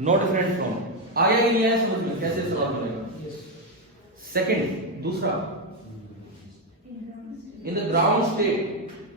नो डिफरेंट फ्रॉम आया कि नहीं आया समझ में, कैसे सवाल बनेगा। सेकंड दूसरा, इन द ग्राउंड स्टेट,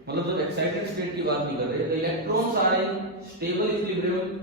मतलब जब एक्साइटेड स्टेट की बात नहीं कर रहे, the electrons are in stable equilibrium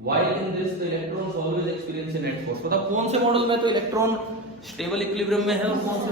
while in this the electrons always experience a net force. मतलब कौन से मॉडल में तो इलेक्ट्रॉन स्टेबल इक्विलिब्रियम में है और कौन से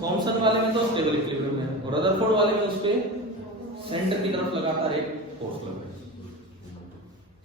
थॉमसन वाले में तो स्टेबल इक्विलिब्रियम में है, और रदरफोर्ड वाले में उसके सेंटर की तरफ लगातार एक फोर्स लग रहा है।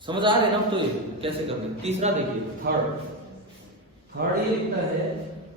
समझ आ रहे ना तो ये कैसे करते हैं। तीसरा देखिए, थर्ड ये लिखता है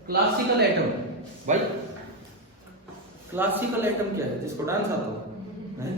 क्लासिकल एटम। भाई क्लासिकल एटम क्या है, जिसको डांस आता है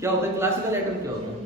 क्या होता है क्लासिकल एटम, क्या होता है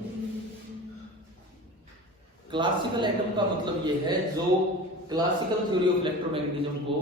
क्लासिकल एटम का मतलब ये है जो क्लासिकल थ्योरी ऑफ इलेक्ट्रोमैग्नेटिज्म को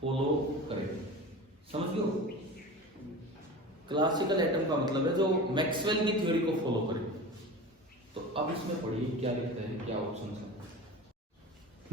फॉलो करे। समझ लो, क्लासिकल एटम का मतलब है जो मैक्सवेल की थ्योरी को फॉलो करे। तो अब इसमें पढ़िए क्या लिखता है, क्या ऑप्शन है।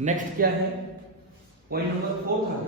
नेक्स्ट क्या है, पॉइंट नंबर 4 था,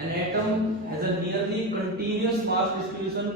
an atom has a nearly continuous mass distribution,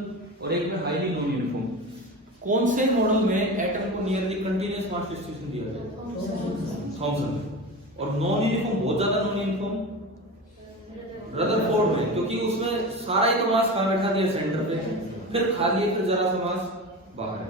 और एक में हाईली नॉन यूनिफॉर्म। कौन से मॉडल में एटम को नियरली कंटीन्यूअस मास डिस्ट्रीब्यूशन दिया गया, थॉमसन। और नॉन यूनिफॉर्म, बहुत ज्यादा नॉन यूनिफॉर्म रदरफोर्ड में, क्योंकि उसमें सारा ही तो मास कहां बैठा दिया, सेंटर पे, फिर खा लिए, फिर जरा सा मास बाहर है।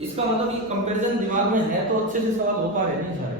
इसका मतलब ये कंपैरिजन दिमाग में है तो अच्छे से सवाल हो पा रहे हैं सारे,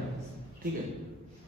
ठीक है।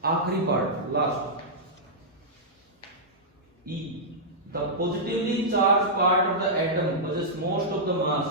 आखिरी part last, e the positively charge part of the atom possess most of the mass.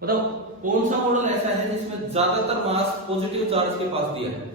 मतलब कौन सा मॉडल ऐसा है जिसमें ज्यादातर मास पॉजिटिव चार्ज के पास दिया है।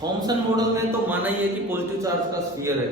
थॉमसन मॉडल में तो माना ही है कि पॉजिटिव चार्ज का स्फीयर है।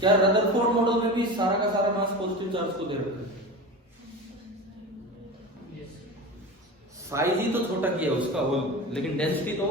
क्या रदरफोर्ड मॉडल में भी सारा का सारा मास पॉजिटिव चार्ज को दे रखा है। साइज ही तो छोटा किया उसका वो, लेकिन डेंसिटी तो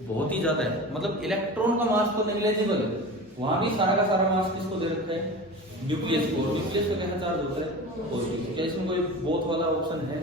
बहुत ही ज्यादा है। मतलब इलेक्ट्रॉन का मास तो नेग्लिजिबल है, वहां भी सारा का सारा मास किसको दे रखा है, न्यूक्लियस को। न्यूक्लियस का कैसा चार्ज होता है, पॉजिटिव। क्या इसमें कोई बोथ वाला ऑप्शन है।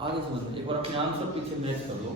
आगे समझ, एक बार अपने आंसर पीछे मैच कर लो,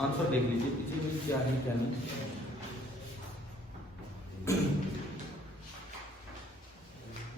आंसर देख लीजिए पीछे में क्या है क्या नहीं।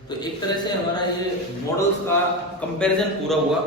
तो एक तरह से हमारा ये मॉडल्स का कंपैरिजन पूरा हुआ,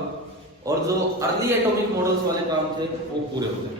और जो अर्ली एटॉमिक मॉडल्स वाले काम थे वो पूरे हो गए।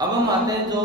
अब हम आते हैं जो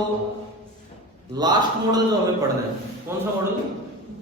लास्ट मॉडल जो हमें पढ़ना है, कौन सा मॉडल,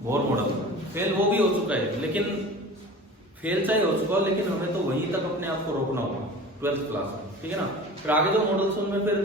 बोर मॉडल। फेल वो भी हो चुका है, लेकिन फेल चाहे हो चुका हो, लेकिन हमें तो वहीं तक अपने आप को रोकना होगा 12th क्लास में, ठीक है ना। फिर आगे जो मॉडल्स उनमें फिर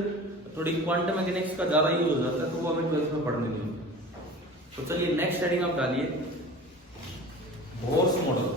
थोड़ी क्वांटम मैकेनिक्स का ज्यादा यूज हो जाता है, तो वो हमें 12th में पढ़ने नहीं होगा। तो चलिए नेक्स्ट हेडिंग आप डालिए, बोर्स मॉडल।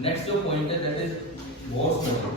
नेक्स्ट जो पॉइंट है that is Bohr's model.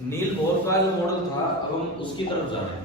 Niels Bohr का जो मॉडल था, अब हम उसकी तरफ जा रहे हैं।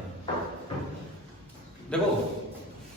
देखो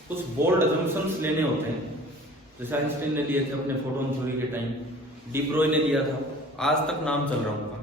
कुछ बोल्ड अजम्पशंस लेने होते हैं, जैसे आइंस्टाइन ने लिए थे अपने फोटोन थ्योरी के टाइम, डी ब्रोय ने लिया था, आज तक नाम चल रहा होगा।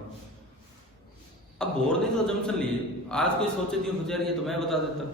अब बोर ने जो अजम्पशन लिए, आज कोई सोचे क्यों गुजर, ये तो मैं बता देता,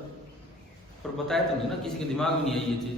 पर बताया तो नहीं ना, किसी के दिमाग में नहीं आई ये चीज।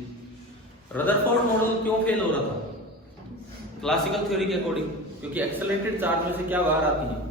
रदरफोर्ड मॉडल क्यों फेल हो रहा था क्लासिकल थ्योरी के अकॉर्डिंग, क्योंकि एक्सेलरेटेड चार्ज में से क्या बाहर आती है,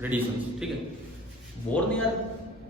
रेडिएशन, ठीक है। बोर ने यार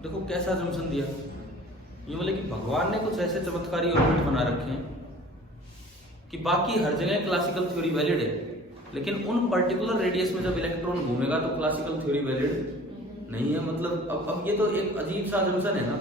देखो कैसा अजम्पशन दिया, ये बोले कि भगवान ने कुछ ऐसे चमत्कारी ऑर्बिट बना रखे हैं कि बाकी हर जगह क्लासिकल थ्योरी वैलिड है, लेकिन उन पर्टिकुलर रेडियस में जब इलेक्ट्रॉन घूमेगा तो क्लासिकल थ्योरी वैलिड नहीं है। मतलब अब ये तो एक अजीब सा अजम्पशन है ना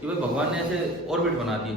कि भाई भगवान ने ऐसे ऑर्बिट बना दिए,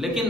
लेकिन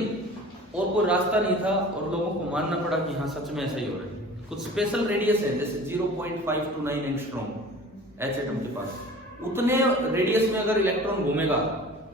और कोई रास्ता नहीं था और लोगों को मानना पड़ा कि हाँ सच में ऐसा ही हो रहा है। कुछ स्पेशल रेडियस है, जैसे 0.529 एंगस्ट्रॉम एच एटम के पास, उतने रेडियस में अगर इलेक्ट्रॉन घूमेगा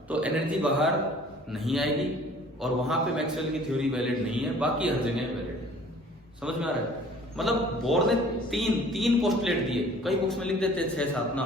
तो एनर्जी बाहर नहीं आएगी, और वहां पे मैक्सवेल की थ्योरी वैलिड नहीं है, बाकी हर जगह वैलिड है। समझ में आ रहा है। मतलब बोर ने तीन पोस्टुलेट दिए, कई बुक्स में लिख देते हैं 6-7 ना,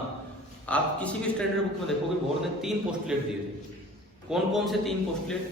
आप किसी भी स्टैंडर्ड बुक में देखोगे बोर ने 3 पोस्टुलेट दिए थे। कौन कौन से 3 पोस्टुलेट?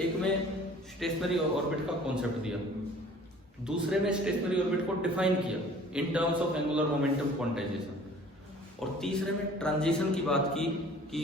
एक में स्टेशनरी ऑर्बिट का कॉन्सेप्ट दिया, दूसरे में स्टेशनरी ऑर्बिट को डिफाइन किया in terms of angular momentum quantization, और तीसरे में ट्रांजिशन की बात की कि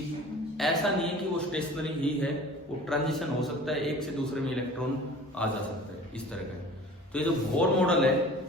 ऐसा नहीं है कि वो स्टेशनरी ही है, वो ट्रांजिशन हो सकता है, एक से दूसरे में इलेक्ट्रॉन आ जा सकता है, इस तरह का है। तो ये जो बोर मॉडल है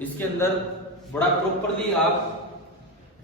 इसके अंदर बड़ा प्रॉपरली आप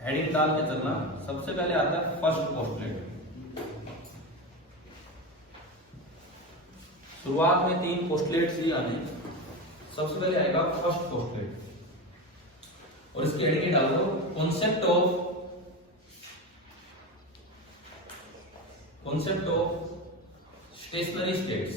हेडिंग डाल के चलना। सबसे पहले आता है फर्स्ट पोस्टुलेट। शुरुआत में 3 पोस्टुलेट्स ही आने, सबसे पहले आएगा फर्स्ट पोस्टुलेट, और इसकी हेडिंग डाल दो कॉन्सेप्ट ऑफ स्टेशनरी स्टेट्स।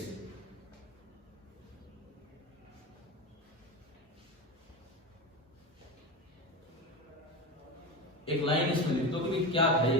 एक लाइन इसमें लिख दो कि क्या है।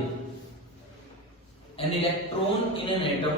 An electron in an atom,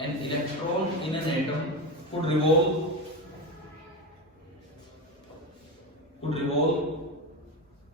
an electron in an atom could revolve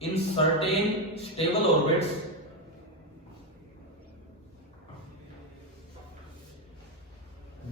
in certain stable orbits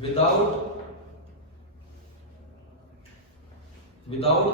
without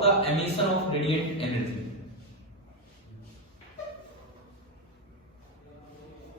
the emission of radiant energy,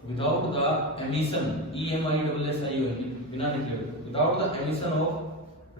without the emission, EMISSION, बिना निकले, without the emission of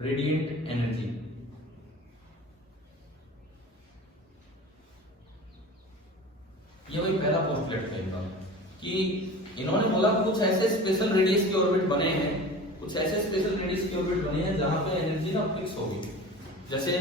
radiant energy। ये वही पहला postulate था कि इन्होंने बोला कुछ ऐसे स्पेशल रेडियस के ऑर्बिट बने हैं, कुछ ऐसे स्पेशल रेडियस के ऑर्बिट बने हैं जहां पे एनर्जी ना फिक्स होगी। जैसे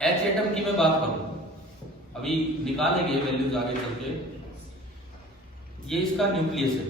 एच एटम की मैं बात करूं, अभी निकालेंगे ये वैल्यूज आगे चल के, ये इसका न्यूक्लियस है।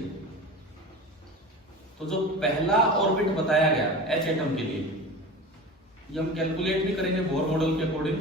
तो जो पहला ऑर्बिट बताया गया एच एटम के लिए, ये हम कैलकुलेट भी करेंगे बोर मॉडल के अकॉर्डिंग,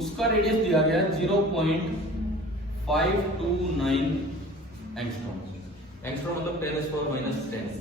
उसका रेडियस दिया गया 0.529 एंगस्ट्रॉम। एंगस्ट्रॉम मतलब 10⁻⁻10।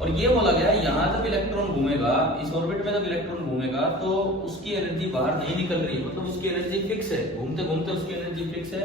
और ये बोला गया यहां जब इलेक्ट्रॉन घूमेगा, इस ऑर्बिट में जब इलेक्ट्रॉन घूमेगा तो उसकी एनर्जी बाहर नहीं निकल रही, मतलब उसकी एनर्जी फिक्स है, घूमते घूमते उसकी एनर्जी फिक्स है,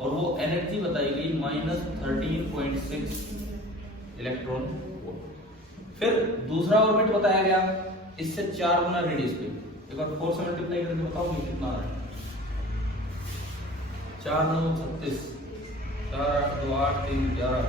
और वो एनर्जी बताई गई -13.6 इलेक्ट्रॉन वोल्ट। फिर दूसरा ऑर्बिट बताया गया इससे 4 गुना रेडियस पे, एक बार 4 से मल्टीप्लाई करके बताओ कितना आ रहा है। 4 9 36, 4 8 2 8 3 11,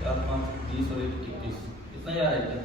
4 5 20 और 1 21, इतना ही आ रहा है क्या?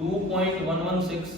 2.116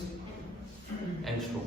एंगस्ट्रॉम।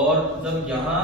और जब यहाँ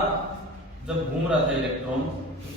जब घूम रहा था इलेक्ट्रॉन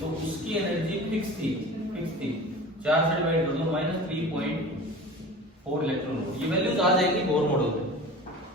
तो उसकी एनर्जी फिक्स थी 4 से डिवाइड कर दो -3.4 इलेक्ट्रॉन वोल्ट। ये वैल्यूज आ जाएगी बोर मॉडल में,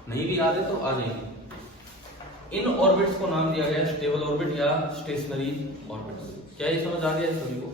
नहीं भी आ रहे तो आ जाएगी। इन ऑर्बिट्स को नाम दिया गया स्टेबल ऑर्बिट या स्टेशनरी ऑर्बिट्स। क्या ये समझ आ गया सभी को?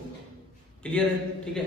क्लियर है? ठीक है,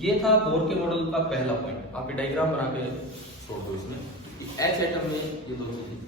ये था बोर के मॉडल का पहला पॉइंट। आप ये डायग्राम बना के छोड़ दो इसमें, एच एटम में ये दो चीजें।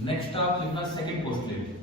नेक्स्ट आप लिखना second postulate.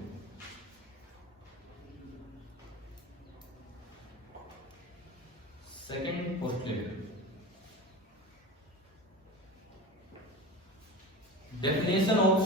Second postulate, definition of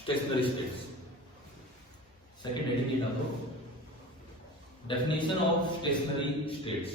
stationery states. Second heading डाल दो, डेफिनेशन ऑफ स्टेशनरी स्टेट्स।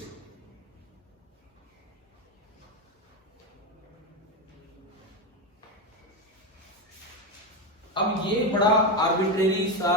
अब ये बड़ा आर्बिट्रेरी सा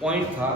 पॉइंट था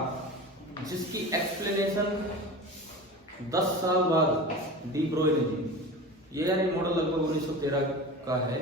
जिसकी एक्सप्लेनेशन 10 साल बाद डी ब्रोय ने दी। ये यानी मॉडल लगभग 1913 का है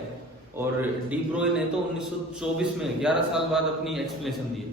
और डी ब्रोय ने तो 1924 में 11 साल बाद अपनी एक्सप्लेनेशन दी।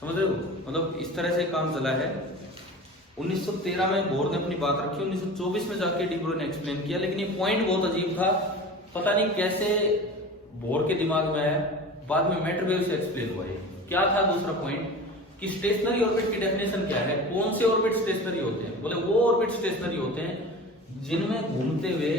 समझ रहे हो, मतलब इस तरह से काम चला है। 1913 में बोर ने अपनी बात रखी, 1924 में जाके डी ब्रोय ने एक्सप्लेन किया। लेकिन ये पॉइंट बहुत अजीब था, पता नहीं कैसे बोर के दिमाग में आया, बाद में मैटर वेव से एक्सप्लेन हुआ। क्या था दूसरा पॉइंट कि स्टेशनरी ऑर्बिट की डेफिनेशन क्या है, कौन से ऑर्बिट स्टेशनरी होते हैं? बोले वो ऑर्बिट स्टेशनरी होते हैं जिनमें घूमते हुए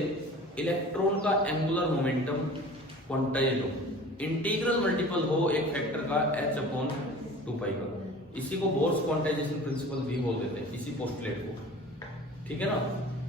इलेक्ट्रॉन का एंगुलर मोमेंटम क्वांटाइज हो, इंटीग्रल मल्टीपल हो एक फैक्टर का h/2π का। इसी को बोर्स क्वांटाइजेशन प्रिंसिपल भी बोल देते हैं, इसी पोस्टुलेट को। ठीक है ना,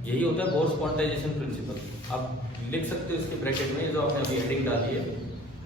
यही होता है बोर्स क्वांटाइजेशन प्रिंसिपल। आप लिख सकते हो इसके ब्रैकेट में, जो आपने अभी हेडिंग डाली है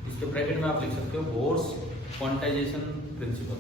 इसके ब्रैकेट में आप लिख सकते हो बोर्स क्वांटाइजेशन प्रिंसिपल।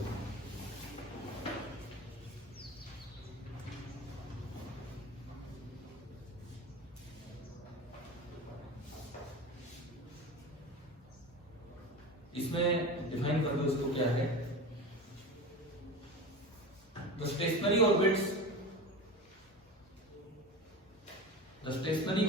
इसमें डिफाइन कर दो इसको क्या है। The stationary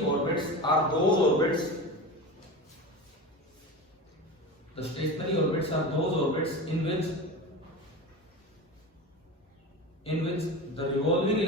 orbits are those orbits. The stationary orbits are those orbits in which the revolving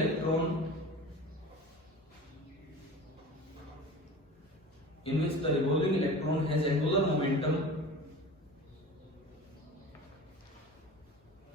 electron has angular momentum.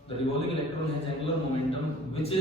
The revolving electron has angular momentum which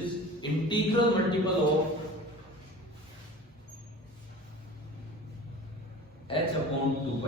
is integral multiple of h/2π।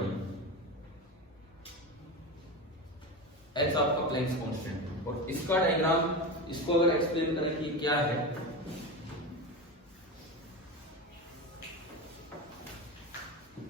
h आपका Planck's constant. और इसका diagram, इसको अगर explain करें कि क्या है,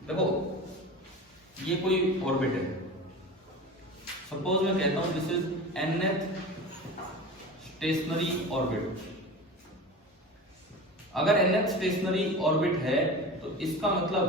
देखो ये कोई ऑर्बिट है। सपोज मैं कहता हूं this is nth stationery orbit. अगर nth स्टेशनरी ऑर्बिट है तो इसका मतलब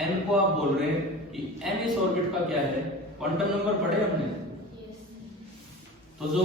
n को आप बोल रहे हैं कि n इस ऑर्बिट का क्या है, क्वांटम नंबर पढ़े हमने। तो जो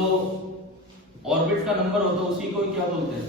ऑर्बिट का नंबर होता है उसी को क्या बोलते हैं,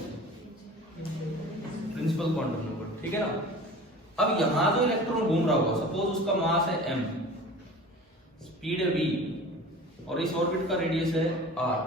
प्रिंसिपल क्वांटम नंबर। ठीक है ना। अब यहां जो इलेक्ट्रॉन घूम रहा होगा, सपोज उसका मास है m, स्पीड है v और इस ऑर्बिट का रेडियस है r,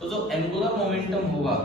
तो जो एंगुलर मोमेंटम होगा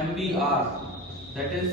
mvr that is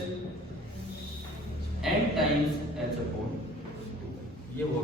n times h/2। ये वो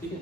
ठीक है।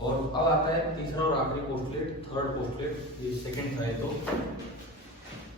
और अब आता है तीसरा और आखिरी पोस्टुलेट, थर्ड पोस्टुलेट। ये सेकंड था, तो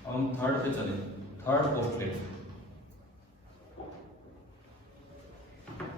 हम थर्ड पे चले। थर्ड पोस्टुलेट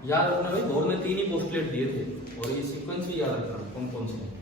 याद रखना भाई, बोर्ड में 3 ही पोस्टुलेट दिए थे और ये सीक्वेंस भी याद रखना कौन कौन से हैं।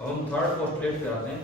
अब हम थर्ड पोस्टुलेट पे आते हैं।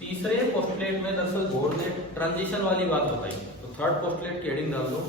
तीसरे पोस्टुलेट में दरअसल बोर्ड ने ट्रांजिशन वाली बात बताई। तो थर्ड पोस्टुलेट की हेडिंग डाल दो,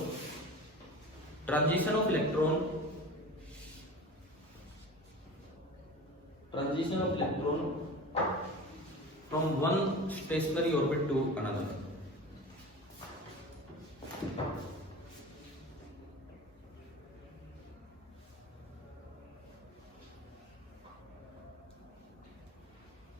transition of electron from one stationary orbit to another।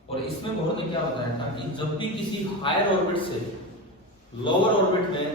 और इसमें बहुत ने क्या बताया था कि जब भी किसी हायर ऑर्बिट से लोअर ऑर्बिट में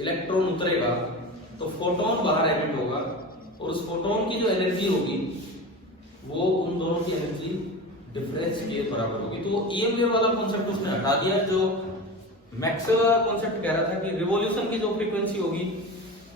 इलेक्ट्रॉन उतरेगा तो फोटोन बाहर एमिट होगा और उस फोटोन की जो एनर्जी होगी वो उन दोनों की एनर्जी डिफरेंस के बराबर होगी। तो ईएम वेव वाला कॉन्सेप्ट उसने हटा दिया। जो मैक्सवेल वाला कॉन्सेप्ट कह रहा था कि रिवॉल्यूशन की जो फ्रीक्वेंसी होगी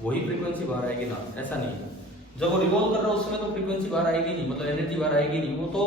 वही फ्रीक्वेंसी बाहर आएगी ना, ऐसा नहीं है। जब वो रिवॉल्व कर रहा है उस समय तो फ्रीक्वेंसी बाहर आएगी नहीं, मतलब एनर्जी बाहर आएगी नहीं, वो तो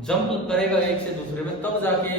जंप करेगा एक से दूसरे में, तब जाके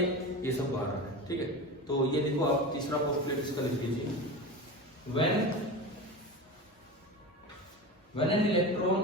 ये सब बाहर आ रहा है। ठीक है, तो ये देखो आप तीसरा पोस्टुलेट इसका लिख लीजिए। when an electron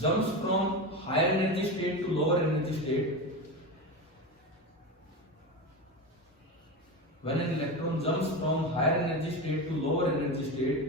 jumps from higher energy state to lower energy state, when an electron jumps from higher energy state to lower energy state,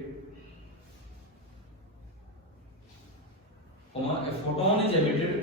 a photon is emitted.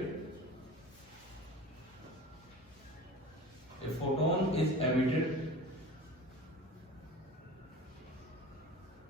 A photon is emitted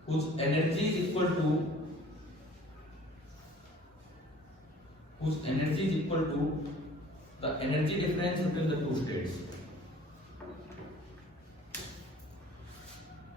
whose energy is equal to the energy difference between the two states.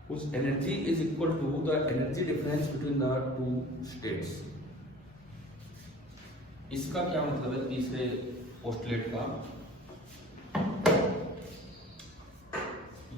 Whose energy is equal to the energy difference between the two states. इसका क्या मतलब है तीसरे postulate का?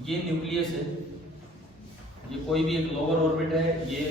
ये nucleus है, ये कोई भी एक लोअर ऑर्बिट है, ये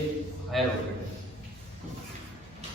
हायर ऑर्बिट है।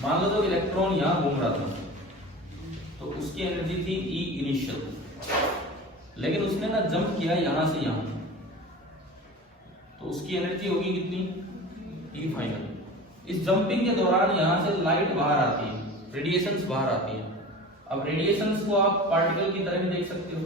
मान लो जब इलेक्ट्रॉन यहां घूम रहा था तो उसकी एनर्जी थी ई इनिशियल, लेकिन उसने ना जंप किया यहां से यहां, तो उसकी एनर्जी होगी कितनी? ई फाइनल। इस जंपिंग के दौरान यहां से लाइट बाहर आती है, रेडिएशंस बाहर आती है। अब रेडिएशंस को आप पार्टिकल की तरह भी देख सकते हो।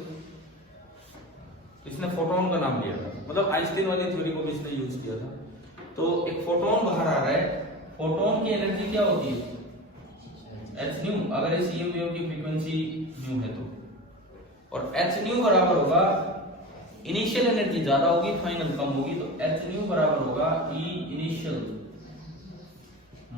इसने फोटोन का नाम लिया था, मतलब आइंस्टाइन वाली थ्योरी को भी इसने यूज किया था। तो एक फोटोन बाहर आ रहा है, फोटोन की एनर्जी क्या होती है? एच न्यू, अगर इस ईएम वेव की फ्रीक्वेंसी न्यू है तो, और एच न्यू बराबर होगा, इनिशियल एनर्जी ज्यादा होगी, फाइनल कम होगी, तो एच न्यू बराबर होगा ई इनिशियल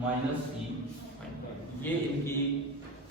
माइनस ई फाइनल। ये इनकी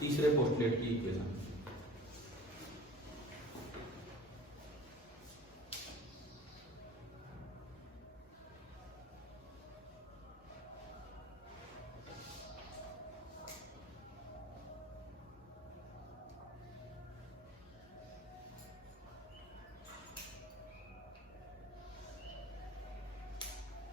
तीसरे पोस्टुलेट की इक्वेशन।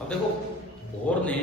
अब देखो बोर ने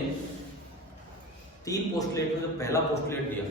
तीन पोस्टुलेट में जो पहला पोस्टुलेट दिया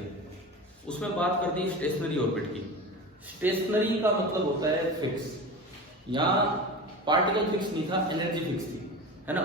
उसमें बात कर दी स्टेशनरी ऑर्बिट की। स्टेशनरी का मतलब होता है फिक्स, यहाँ पार्टिकल फिक्स नहीं था, एनर्जी फिक्स थी, है ना।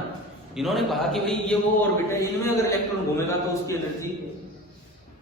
इन्होंने कहा कि भाई ये वो ऑर्बिट है, इनमें अगर इलेक्ट्रॉन घूमेगा तो उसकी एनर्जी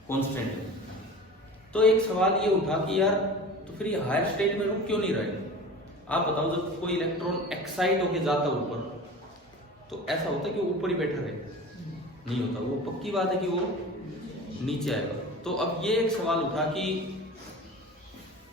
कांस्टेंट है। तो एक सवाल ये उठा कि यार तो फिर ये हायर स्टेट में रुक क्यों नहीं रहे? आप बताओ, जब कोई इलेक्ट्रॉन एक्साइट होके जाता है ऊपर तो ऐसा होता है कि ऊपर ही बैठा रहे? नहीं होता, वो पक्की बात है कि वो नीचे आएगा। तो अब ये एक सवाल उठा कि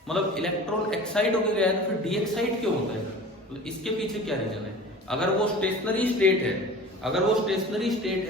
मतलब इलेक्ट्रॉन एक्साइट होके गया है तो फिर डी एक्साइट क्यों होता है? तो इसके पीछे क्या रीजन है? अगर वो स्टेशनरी स्टेट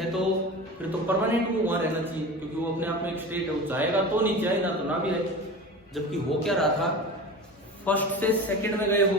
है तो फिर तो परमानेंट वो वहां रहना चाहिए, क्योंकि वो अपने आप में एक स्टेट है, वो चाहेगा तो नीचे आए, ना तो ना भी आए। जबकि हो क्या रहा था, फर्स्ट से सेकंड में गए हो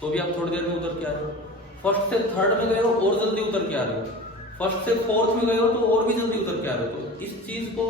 तो भी आप थोड़ी देर में उतर के आ रहे हो, फर्स्ट से थर्ड में गए हो और जल्दी उतर के आ रहे हो, फर्स्ट से फोर्थ में गए हो तो और भी जल्दी उतर के आ रहे हो। तो इस चीज को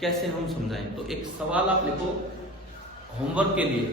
कैसे हम समझाएं? तो एक सवाल आप लिखो होमवर्क के लिए,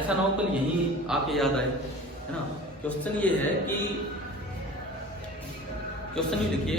ऐसा ना हो कल यही आके याद आए, है ना। क्वेश्चन ये है कि क्वेश्चन ये लिखिए,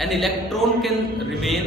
an electron can remain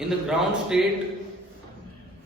in the ground state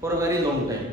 for a very long time.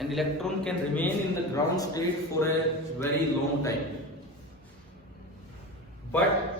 An electron can remain in the ground state for a very long time, but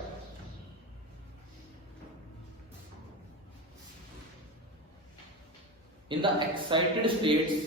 in the excited states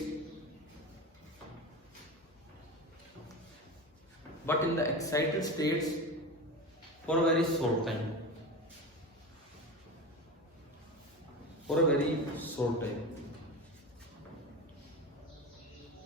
for a very short time.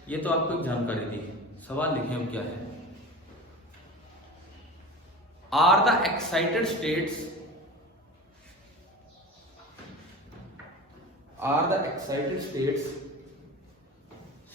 ये तो आपको एक जानकारी दी। सवाल लिखें हम क्या है। Are the excited states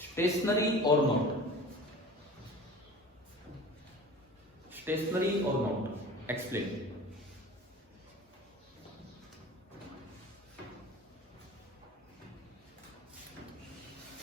stationary और नॉट? एक्सप्लेन।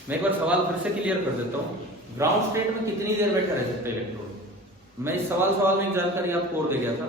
मैं एक बार सवाल फिर से क्लियर कर देता हूँ। ग्राउंड स्टेट में कितनी देर बैठा रह सकता है इलेक्ट्रोड? मैं इस सवाल में एक जानकारी आपको और दे गया था।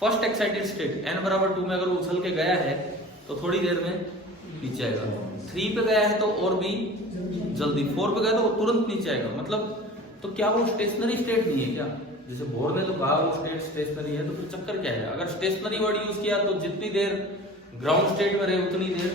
फर्स्ट एक्साइटेड स्टेट n=2 में अगर उछल के गया है तो थोड़ी देर में नीचे आएगा, 3 पे गया है तो और भी जल्दी, 4 पे गया तो तुरंत नीचे आएगा। मतलब तो क्या वो स्टेशनरी स्टेट नहीं है क्या? जैसे बोर्ड ने तो कहा वो स्टेट स्टेशनरी है, तो फिर चक्कर क्या है? अगर स्टेशनरी वर्ड यूज किया तो जितनी देर ग्राउंड स्टेट में रहे उतनी देर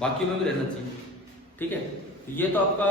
बाकी में भी रहना चाहिए। ठीक है, ये तो आपका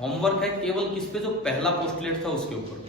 होमवर्क है केवल किस पे, जो पहला पोस्टुलेट था उसके ऊपर।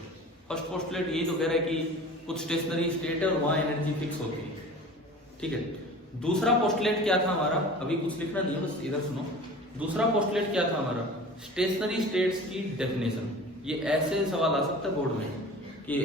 फर्स्ट पोस्टुलेट यही तो कह रहा है कि कुछ स्टेशनरी स्टेट है और वहां एनर्जी फिक्स होती है। ठीक है, दूसरा पोस्टुलेट क्या था हमारा? अभी कुछ लिखना नहीं है, बस इधर सुनो। दूसरा पोस्टुलेट क्या था हमारा? स्टेशनरी स्टेट्स की डेफिनेशन। ये ऐसे सवाल आ सकता है बोर्ड में कि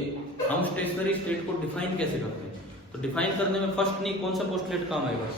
हम स्टेशनरी स्टेट को डिफाइन कैसे करते हैं। तो डिफाइन करने में फर्स्ट नहीं, कौन सा पोस्टुलेट काम आएगा?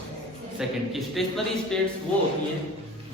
सेकंड, कि स्टेशनरी स्टेट्स वो होती हैं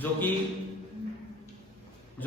जो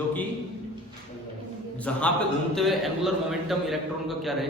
कि जहां पे घूमते हुए एंगुलर मोमेंटम इलेक्ट्रॉन का क्या रहे?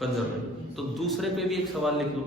कंजर्व रहे। तो दूसरे पे भी एक सवाल लिख लो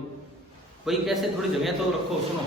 भाई, कैसे? थोड़ी जगह तो रखो। सुनो,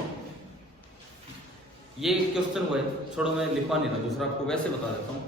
ये क्वेश्चन हुआ है, छोड़ो मैं लिखवा नहीं रहा, दूसरा आपको वैसे बता देता हूँ।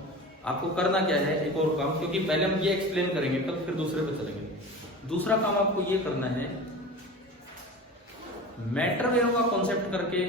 आपको करना क्या है, एक और काम, क्योंकि पहले हम ये एक्सप्लेन करेंगे कल, फिर दूसरे पे चलेंगे। दूसरा काम आपको ये करना है, मैटर वेव का कॉन्सेप्ट करके,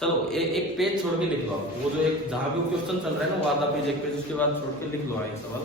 चलो एक पेज छोड़ के लिख लो आप। वो जो एक जहां भी क्वेश्चन चल रहा है ना, वो आधा पेज एक पेज उसके बाद छोड़ के लिख लो आए सवाल।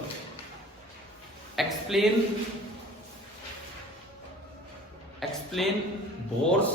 Explain Bohr's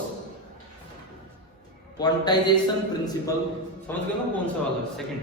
quantization principle. समझ गए ना कौन सा वाला? Second,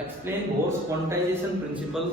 explain Bohr's quantization principle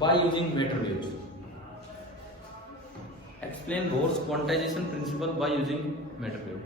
by using matter waves. Explain Bohr's quantization principle by using matter wave.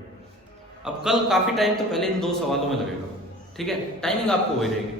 अब कल काफी टाइम तो पहले इन 2 सवालों में लगेगा। ठीक है, टाइमिंग आपको वही रहेगी।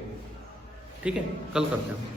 ठीक है, कल करते हैं।